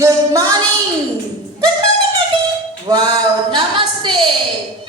Good morning. Good morning అండి. Wow, నమస్తే.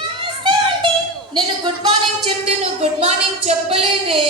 నమస్తే అండి. నేను గుడ్ మార్నింగ్ చెప్తే నువ్వు గుడ్ మార్నింగ్ చెప్పలేదే.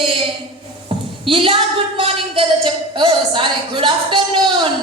ఇలా గుడ్ మార్నింగ్ కదా oh sorry, good afternoon.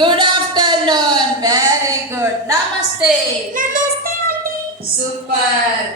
Good afternoon, very good. నమస్తే. నమస్తే అండి. సూపర్.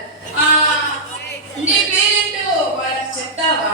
నీ పేరేంటో వాళ్ళకి చెప్తావా?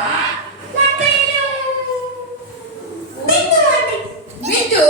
నా పేరు బిట్టు అండి. బిట్టు.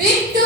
బిట్టు.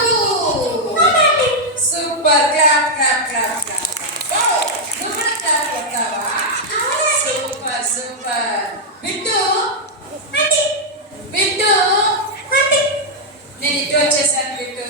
అవునండి. Super. Clap clap clap clap. నువ్వు కూడా క్లాప్ కొడతావా? అవునండి. Super super. బిట్టు. అండి. బిట్టు. అండి. నేను ఇటు వచ్చేసాను బిట్టు.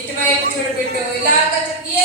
ఇటువైపు చూడు బిట్టు. ఇలాగ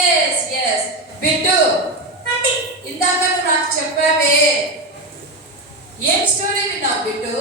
ఎస్ ఎస్. బిట్టు, అండి. ఇందాక నువ్వు నాకు చెప్పావే, ఏం స్టోరీ విన్నావు బిట్టు?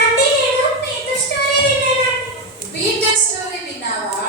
అండి, నేను పీటర్ స్టోరీ విన్నానండి. పీటర్ స్టోరీ విన్నావా?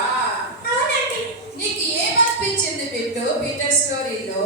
అవునండి. నీకు ఏమనిపించింది బిట్టు పీటర్ స్టోరీలో?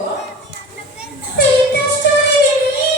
పీటర్ స్టోరీ విని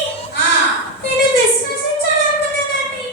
ఆ నేను విశ్వసించాలనుకున్నానండి.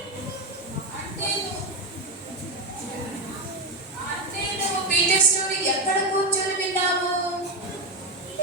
అంటే నువ్వు పీటర్ స్టోరీ ఎక్కడ కూర్చొని విన్నావు?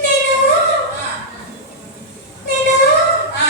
నేను ఆ, నేను ఆ,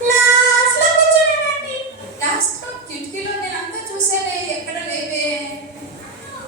క్లాస్లో కూర్చున్నానండి. లాస్ట్ లో కిటికీలో నేను అంతా చూసానే, ఎక్కడ లేవే.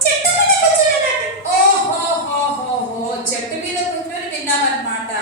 చెట్టు మీద కూర్చున్నానండి. ఓహోహోహోహో, చెట్టు మీద కూర్చొని విన్నావన్నమాట.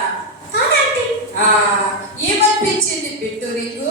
అవునండి. ఆ, ఏమనిపించింది బిట్టు నీకు?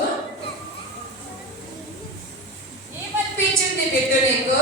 ఏమనిపించింది బిట్టు నీకు?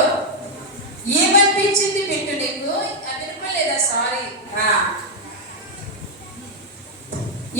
ఏమనిపించింది బిట్టు నీకు? వినపలేదా? సారీ.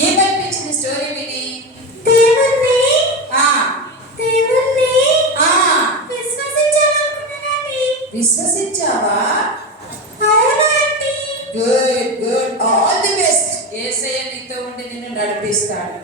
ఏమనిపించింది స్టోరీ విని? దేవుణ్ణి ఆ దేవుణ్ణి ఆ విశ్వసించాలనుకున్నానండి. విశ్వసించావా? అవునండి. Good good, all the best. Yesayya నీతో ఉండి నిన్ను నడిపిస్తాడు.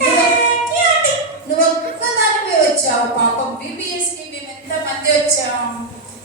థాంక్ యూ అండి. నువ్వు ఒక్కదానివే వచ్చావు. పాపం BBS కి మేము ఎంత మంది వచ్చాం,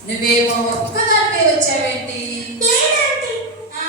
నువ్వేమో ఒక్కదానివే వచ్చావేంటి? లేదండి, ఆ,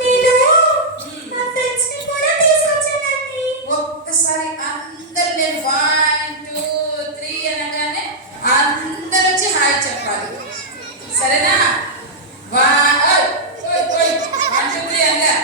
నేను నా ఫ్రెండ్స్ ని కూడా తీసుకొచ్చానండి. ఒక్కసారి అందరు నేను 1 2 3 అనగానే అందరూ వచ్చి హాయ్ చెప్పాలి, సరేనా? 1 2 3 అనగా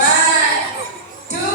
1 2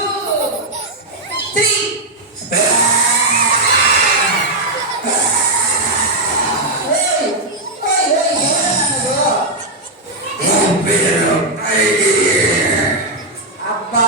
3. అబ్బా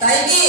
తైగి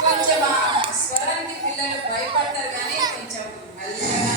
కొంచెం ఆ స్వరానికి పిల్లలు భయపడతారు, కానీ కొంచెం మెల్లగా.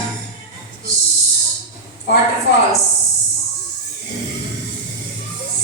వాటర్ ఫాల్స్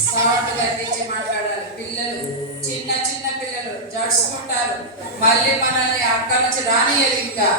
సాఫ్ట్ గా తెచ్చి మాట్లాడాలి. పిల్లలు చిన్న చిన్న పిల్లలు జడుచుకుంటారు, మళ్ళీ మనల్ని అక్కడ నుంచి రానియరు ఇంకా.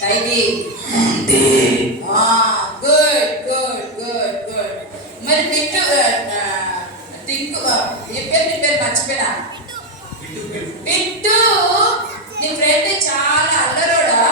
తైగి. Good good good good. మరి బిట్టు టింకు, నీ పేరు మర్చిపోయినా. బిట్టు, నీ ఫ్రెండ్ చాలా అల్లరోడా?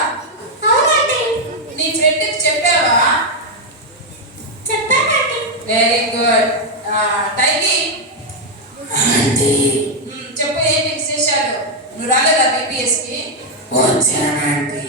అవునండి. నీ ఫ్రెండ్కి చెప్పావా? చెప్పానండి. Very good. టైగి, ఆంటీ, చెప్పు ఏంటి విశేషాలు? నువ్వు రాలేదా BBS కి? వచ్చానండి.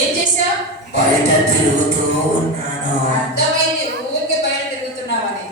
ఏం చేసావు? బయట తిరుగుతూ ఉన్నాను. అర్థమైంది, ఊరికే బయట తిరుగుతున్నావని.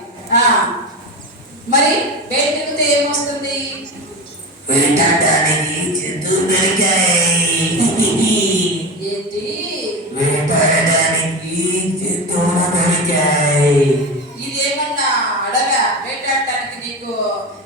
మరి బయట తిరిగితే ఏమొస్తుంది? వేటాడడానికి జంతువులు దొరికాయి. ఏంటి? వేటాడడానికి జంతువులు దొరికాయి. ఇదేమన్నా అడగా? వేటాడటానికి నీకు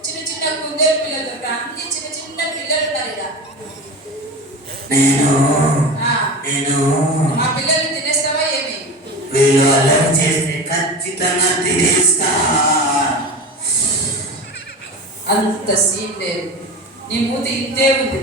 చిన్న చిన్న కుందేలు పిల్లలు దొరక, అన్ని చిన్న చిన్న పిల్లలు ఉన్నారు ఇలా. నేను ఆ, నేను మా పిల్లల్ని తినేస్తావా ఏమి? వీళ్ళు అల్లరి చేస్తే ఖచ్చితంగా తినేస్తా. అంత సీన్ లేదు, నీ మూతి ఇంతే ఉంది.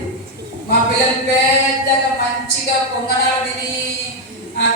మా పిల్లలు పెద్దగా మంచిగా పొంగనాలు తిని,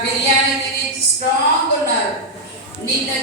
బిర్యానీ తిని స్ట్రాంగ్ ఉన్నారు. నిన్ను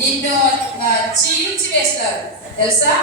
నిన్ను చీల్చి వేస్తారు, తెలుసా?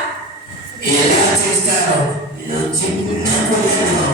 ఎలా చేస్తారు? వీళ్ళు చిన్న పిల్లలు.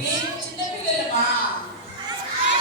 మీరు చిన్న పిల్లలమా?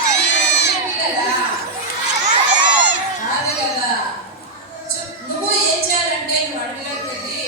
చిన్న పిల్లలా? కాదు కదా. నువ్వు ఏం చేయాలంటే, నువ్వు అడవిలోకి వెళ్ళి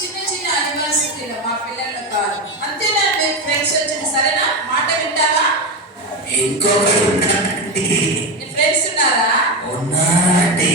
చిన్న చిన్న అనిమల్స్ తిన, మా పిల్లలు కాదు. ఇంకొకడు ఉన్నాడండి. నీ ఫ్రెండ్స్ ఉన్నారా? ఉన్నాడండి.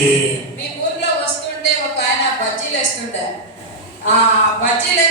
మీ ఊర్లో వస్తుంటే ఒక ఆయన బజ్జీలు వేస్తుండే. ఆ బజ్జీలు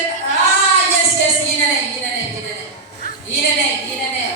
ఎస్ ఎస్ ఈయననే ఈయననే ఈయననే ఈయననే ఈయననే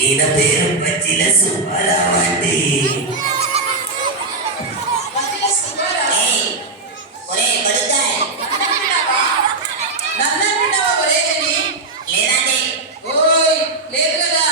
ఈయన పేరు బజ్జీల సుబ్బారావు అండి. బజ్జీల సుబ్బారావు. ఒరే బడుతాయ్ నన్ను అంటున్నావా ఒరేదని? లేదండి ఓయ్ లేదు కదా.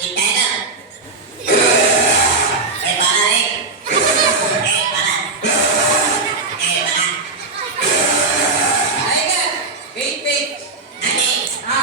ఈ టైగర్ ఏ బాలా రే ఏ బాలా ఏ బాలా టైగర్ వెయిట్ వెయిట్. అంటే ఆ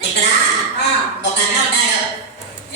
ఇక్కడ ఆ ఒక అన్న ఉన్నాడు.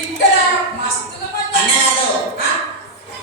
ఇక్కడ మస్తుగా అన్న కాదు ఆ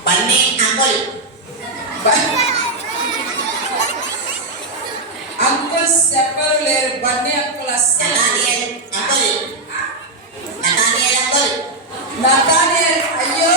బన్నీ అంకుల్. అంకుల్స్ ఎవ్వరు లేరు. బన్నీ అంకుల్ అస్సలు. నటానియల్ అంకుల్. నటానియల్ అంకుల్. నతానియల్ అయ్యో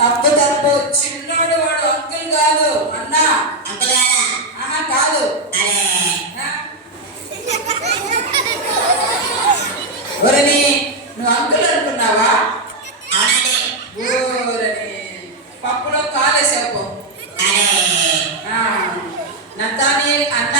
తప్పు తప్పు. చిన్నోడు వాడు అంకుల్ కాదు అన్న. అంకుల్ గారా ఆహా కాదు. అరే ఆ? ఒరేని నువ్వు అంకుల్ అనుకున్నావా? అవునండి. ఓరని పప్పులో కాలేసావు. అరే నతానియల్ అన్న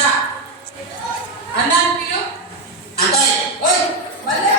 అన్న అని పిలు. అంకుల్ ఓయ్ మళ్ళీ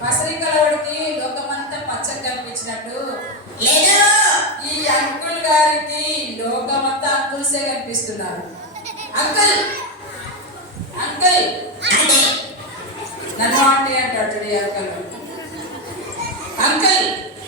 పసరి కలవాడికి లోకమంతా పచ్చగా కనిపించినట్టు లేదు. ఈ అంకుల్ గారికి లోకమంతా అంకుల్సే కనిపిస్తున్నారు. అంకుల్ అంకుల్ అంటే నన్ను ఆంటీ అంటాడు చూడు ఈ అంకుల్. అంకుల్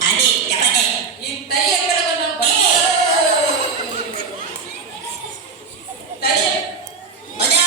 అంటే చెప్పండి. ఈ టై ఎక్కడ కొన్నావు? టై వద్దు.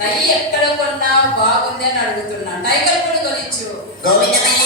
టై ఎక్కడ కొన్నావు? బాగుంది అని అడుగుతున్నా. టైగర్ కూడా కొనిచ్చు. గోవిందమల్ల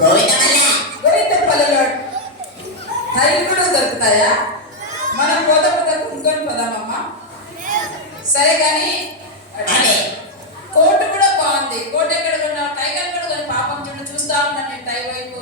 గోవిందమల్ల గోవిందపల్లిలో టైలు కూడా దొరుకుతాయా? మనం పోదా కొనుక్కొని పోదామమ్మా. సరే కానీ అంటే కోట్ కూడా బాగుంది. కోట్ ఎక్కడ కొన్నావు? టైగర్ కూడా కొని. పాపం చూడు చూస్తా ఉన్నాను నేను టై వైపు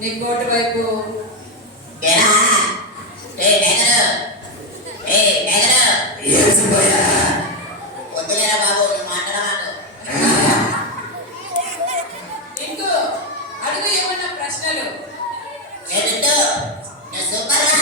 నీ కోట్ వైపు. ఏరా ఏ టైగర్ ఏ టైగర్ ఏం సుబ్బయ్య? వద్దులేరా బాబు నువ్వు మాట్లాడ మాకు. ఇంకో అడుగు ఏమన్నా ప్రశ్నలు. లేదు నేను సూపర్ రా.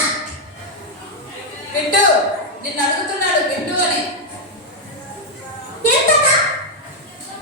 బిట్టు నిన్ను అడుగుతున్నాడు బిట్టు అని.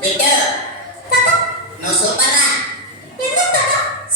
బిడ్డ నువ్వు సూపర్ రా.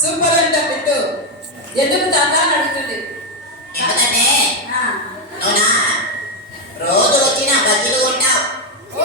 సూపర్ అంట బిట్టు. ఎందుకు తాత అని అడుగుతుంది. ఎందుకంటే ఆ. నువ్వు నా రోజు వచ్చి నా బజ్జీలు ఉంటావు. ఓ!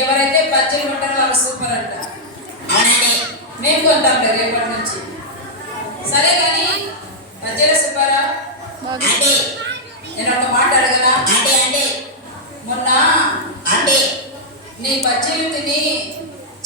ఎవరైతే బజ్జీలు ఉంటారో వాళ్ళు సూపర్ అంట. అవునండి. మేము కొంటాంలే రేపటి నుంచి. సరే కానీ బజ్జీల సుబ్బారా అంటే నేను ఒక మాట అడగనా? అంటే అంటే మొన్న అంటే నీ బజ్జీలు తిని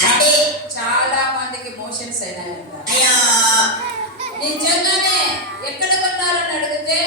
అంటే చాలా మందికి మోషన్స్ అయినాయంట. అయ్యో నిజంగానే ఎక్కడ కొన్నారని అడిగితే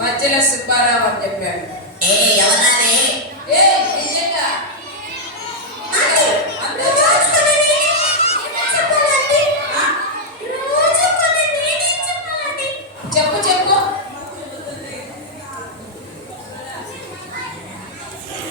బజ్జీల సుబ్బారావు అని చెప్పాడు. ఏ ఎవరాదే ఏ నిజంగా అందరూ ఆ? చెప్పు చెప్పు.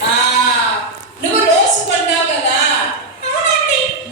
ఆ, నువ్వు రోజు కొంటావు కదా,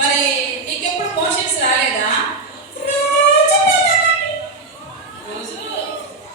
మరి నీకెప్పుడు మోషన్స్ రాలేదా?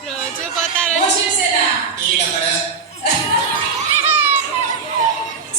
రోజు పోతారు. మోషన్సేనా? ఈడొకడు.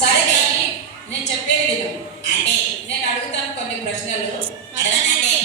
సరే కానీ నేను చెప్పేది విను. అంటే నేను అడుగుతాను కొన్ని ప్రశ్నలు. అడగనండి.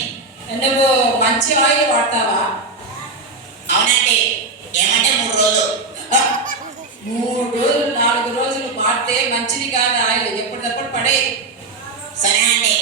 నువ్వు మంచి ఆయిల్ వాడతావా? అవునండి. ఏమంటే 3 రోజులు. 3 రోజులు 4 రోజులు వాడితే మంచిది కాదు ఆయిల్. ఎప్పటికప్పుడు పడే. సరే అండి.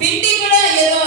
పిండి కూడా ఏదో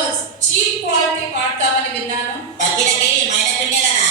చీప్ క్వాలిటీ వాడతామని విన్నాను. బజ్జీలకి మైదా పిండే కదా.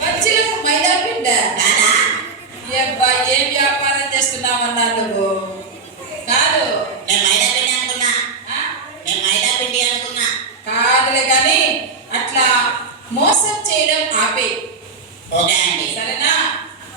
బజ్జీలకు మైదా పిండి కాదా? ఏం వ్యాపారం చేస్తున్నావన్నా నువ్వు? కాదు. నేను మైదా పిండి అనుకున్నా. ఆ? నేను మైదా పిండి అనుకున్నా. కాదులే కానీ అట్లా మోసం చేయడం ఆపే. ఓకే అండి. సరేనా?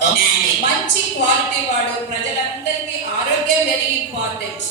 ఓకే అండి. మంచి క్వాలిటీ వాడు. ప్రజలందరికీ ఆరోగ్యం వెరీ ఇంపార్టెంట్.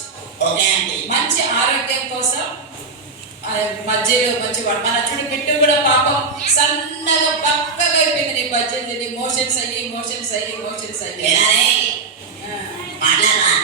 ఓకే అండి. మంచి ఆరోగ్యం కోసం మధ్యలో మంచి మన చూడు కిట్టు కూడా పాపం సన్నగా పక్కగా అయిపోయింది. నీ బజ్జీలు తిని మోషన్స్ అయ్యి ఎలానే ఆ. మాట్లాడరా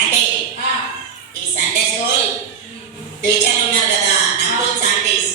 అంటే ఆ. ఈ సండే స్కూల్ టీచర్లు ఉన్నారు కదా, uncles aunties.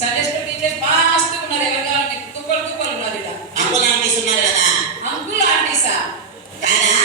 Sunday school teacher మస్తు ఉన్నారు. ఎవరు కావాలి మీకు? కుప్పలు ఉన్నారు ఇక్కడ. అంకుల్ ఆంటీస్ ఉన్నారు కదా, అంకుల్ ఆంటీసా? కాదా?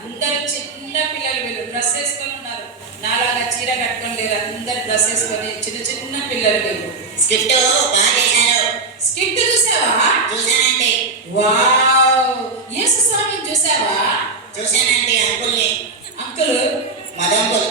అందరు చిన్న పిల్లలు, వీళ్ళు డ్రెస్ వేసుకొని ఉన్నారు. నాలాగా చీర కట్టుకొని లేరు, అందరు డ్రెస్ వేసుకొని చిన్న పిల్లలు వీళ్ళు. స్కిట్ బాగా చేశారు. స్కిట్ చూసావా? చూశానండి. వావ్! యేసు స్వామిని చూసావా? చూశానండి అంకుల్ని. Uncle Madhu uncle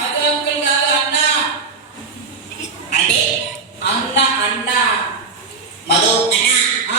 Madhu uncle కాదు, అన్న అంటే అన్న మధు అన్న.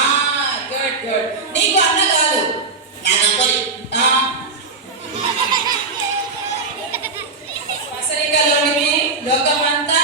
గుడ్. నీకు అన్న కాదు, నాకు అంకుల్. ఆ. మసరికలోనికి లోకమంతా,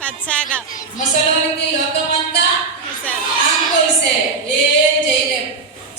పచ్చాగా ముసలోనికి లోకమంతా చూసారు. అంకుల్సే. ఏం చేయలేం,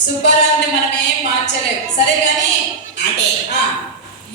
సుబ్బారావుని మనం ఏం మార్చలేం. సరే కానీ అంటే ఆ,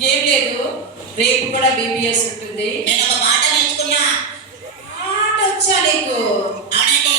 ఏం లేదు, రేపు కూడా బీబీఎస్ ఉంటుంది. నేను ఒక పాట నేర్చుకున్నా. పాట వచ్చా నీకు? అవునండి.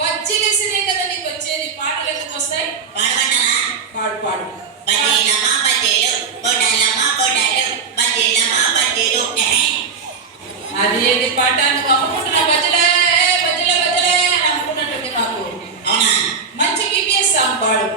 బజ్జీలేసినే కదా నీకు వచ్చేది, పాటలు ఎందుకు వస్తాయి? పాడమంటారా? పాడు. బజ్జీలమ్మా బజ్జీలు, బొడ్డలమ్మా బొడ్డలు, బజ్జీలమ్మా బజ్జీలు. అది ఏది పాట? నువ్వు అమ్ముకుంటున్నా బజ్జలే అని అమ్ముకున్నట్టుంది మాకు. అవునా? మంచి బీబీఎస్ సాంగ్ పాడు.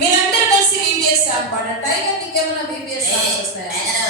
మీరందరూ కలిసి బీబీఎస్ సాంగ్ పాడు. టైగర్ నీకేమైనా బీబీఎస్ సాంగ్స్ వస్తాయా?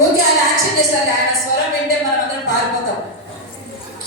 ఊరికే ఆయన యాక్షన్ చేస్తారు, ఆయన స్వరం వింటే మనం అందరం పారిపోతాం.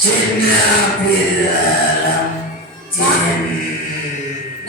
చిన్న పిల్లలం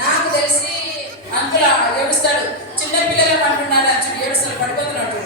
నాకు తెలిసి అంకుల్ ఏడుస్తాడు. చిన్న పిల్లలు అంటున్నాడు, అచ్చుడు ఏడుస్తాడు, పడిపోతున్నాడు.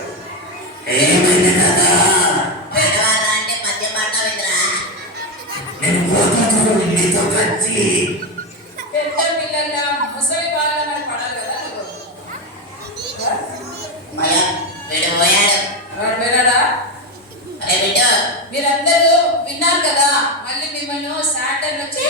ఏమైంది కదా పాడవాలా అంటే మధ్య పాడతావేంద్రా? నేను పోతాను నీతో కలిసి. పెద్ద పిల్లల ముసలి వాళ్ళ మరి పడాలి కదా నువ్వు. మళ్ళా వీడు పోయాడు. వాడు వినడా? అరే బిడ్డు, మీరందరూ విన్నారు కదా, మళ్ళీ మిమ్మల్ని సాటర్న్ వచ్చి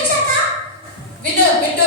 వింటూ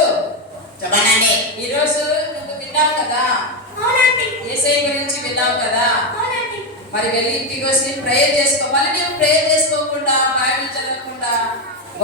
చెప్పండి. ఈరోజు నువ్వు విన్నావు కదా, యేసయ్య గురించి విన్నావు కదా, మరి వెళ్ళి ఇంటికి వచ్చి ప్రేయర్ చేసుకో. మళ్ళీ నువ్వు ప్రేయర్ చేసుకోకుండా, బైబిల్ చదవకుండా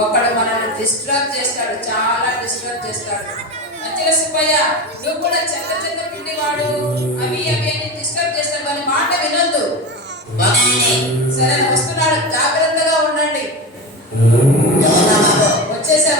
ఒకడు మనల్ని డిస్టర్బ్ చేస్తాడు, చాలా డిస్టర్బ్ చేస్తాడు. మంచిగా సుబ్బయ్య, నువ్వు కూడా చెత్త పిండివాడు అవి అని డిస్టర్బ్ చేస్తాడు. వారి మాట వినొద్దు. ఓకేనండి. సరే, వస్తున్నాడు, జాగ్రత్తగా ఉండండి. ఎవరా బాబు? వచ్చేసా.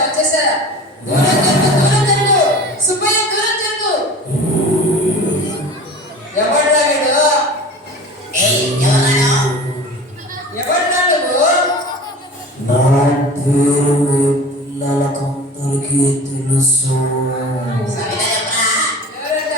దూరం జరుగు సుబ్బయ్య, దూరం జరుగు. ఎవడ్రా వీడు? ఏయ్, ఎవరాను? ఎవడ్రా నువ్వు? నా పేరు మీ పిల్లలకందరికీ తెలుసు. సరిగా చెప్పరా? ఎవరట?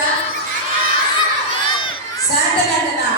సాటన్ అంటనా?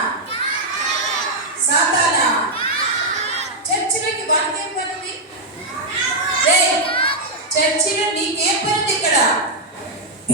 సాతానా? చర్చిలోకి వానికేం పని ఉంది? ఏయ్, చర్చిలో నీకేం పని ఉంది ఇక్కడ?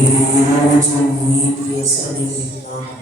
ఈరోజు మీ పేసని విన్నాను.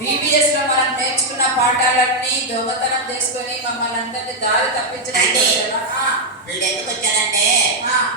బీబీఎస్ లో మనం నేర్చుకున్న పాఠాలన్నీ దొంగతనం చేసుకొని మమ్మల్ని అందరినీ దారి తప్పించడానికి వచ్చావా? వీడు ఎందుకు వచ్చాడంటే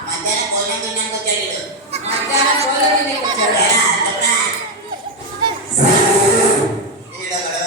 మధ్యాహ్నం భోజనం తినడానికి వచ్చాడు వీడు. మధ్యాహ్నం భోజనం తినేకి వచ్చాడా? ఏరా, చెప్పరా? వీడొకడు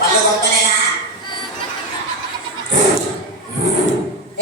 పళ్ళు గొప్పలేదా?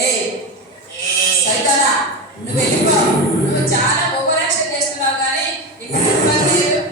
ఏయ్ ఏయ్, సైతానా, నువ్వు వెళ్ళిపో. నువ్వు చాలా ఓవర్ యాక్షన్ చేస్తున్నావు, కానీ ఇక్కడ ఎవ్వరు లేరు.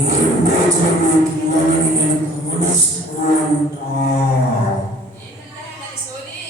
ఈరోజు మీ పిల్లలని నేను గమనిస్తూ ఉంటా. ఏమన్నాడు సోని?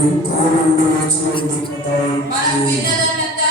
ఇంకా 2 రోజులైంది కదా. మనం విన్నదాన్నంతా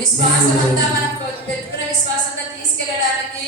విశ్వాసమంతా మనం పెట్టుకున్న విశ్వాసంగా తీసుకెళ్ళడానికి,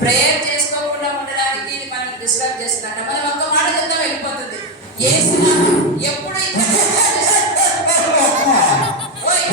ప్రేయర్ చేసుకోకుండా ఉండడానికి ఇది మనం డిస్టర్బ్ చేస్తున్నట్ట. మనం ఒక్క మాట చెప్తా వెళ్ళిపోతుంది. యేసునామం ఎప్పుడు ఓయ్,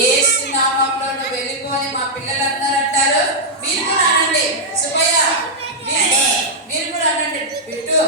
యేసు నామంలో నువ్వు వెళ్ళిపోని మా పిల్లలందరూ అంటారు. మీరు కూడా అనండి సుబ్బయ్య, మీరు కూడా అనండి. బిట్టు,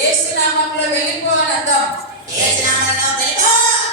యేసు నామంలో వెళ్ళిపోవాలి అందాం. ఏసునామంలో వెళ్ళిపో.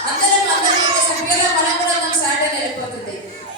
అందరం ఒకేసారి పిల్లలు మనం కూడా మనం సాటర్డే వెళ్ళిపోతుంది.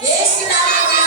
యేసు నామంలో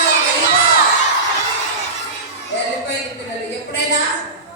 వెళ్ళిపోయింది పిల్లలు. ఎప్పుడైనా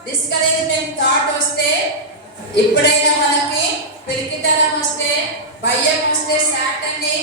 డిస్కరేజ్మెంట్ థాట్ వస్తే ఇప్పుడైనా మనకి పిరికితనం వస్తే భయం వస్తే సాటండి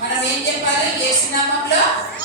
మనం ఏం చెప్పాలి? యేసునామంలో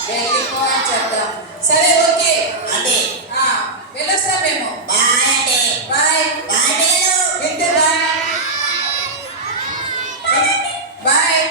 వెళ్ళిపో అని చెప్తాం. సరే ఓకే అంటే ఆ, వెళ్ళొస్తాం మేము. బాయ్ అంటే బాయ్ బాయ్ పిల్లలు. వింటే బాయ్ బాయ్.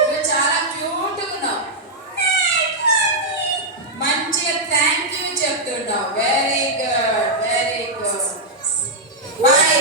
నువ్వు చాలా క్యూట్గా ఉన్నావు, మంచిగా థ్యాంక్ యూ చెప్తున్నావు. Very good very good. Bye.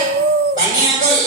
Bunny uncle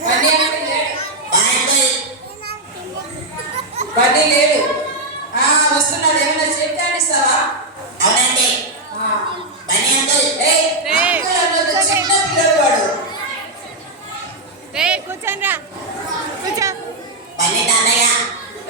Bunny అంటే లేడు. Bye uncle. బన్నీ లేడు. వస్తున్నాడు. ఏమైనా చెప్తాడిస్తావా? అవునండి బన్నీ అంకుల్. ఏయ్ అంకుల్ అన్నది చిన్న పిల్లడు వాడు. రే కూర్చోండి రా కూర్చో బన్నీ తాతయ్య.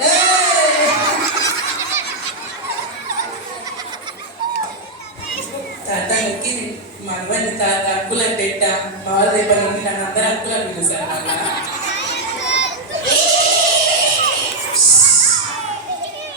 ఏయ్! తాత నొక్కి మనవని తాత అంకులని పెట్టా బాగా రేపటి నుండి నన్ను అందరూ అంకులని పిలుస్తారు మళ్ళా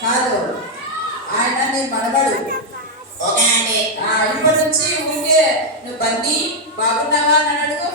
కాదు, ఆయన నీ మనవడు. ఓకే అండి. ఇప్పటి నుంచి ఊరికే నువ్వు బన్నీ బాగున్నావా అని అడుగు.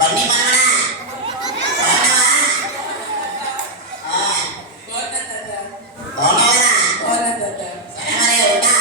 బన్నీ మనవడా బాగున్నావా? బాగున్నా తాత బాగున్నావా? బాగున్నా తాత సరే మరి ఉంటా.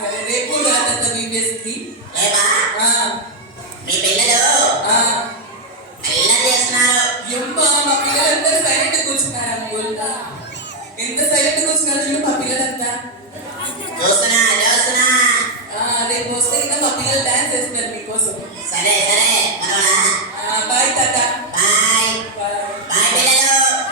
సరే రేపు రా తాత మీ బేస్కి రేపా?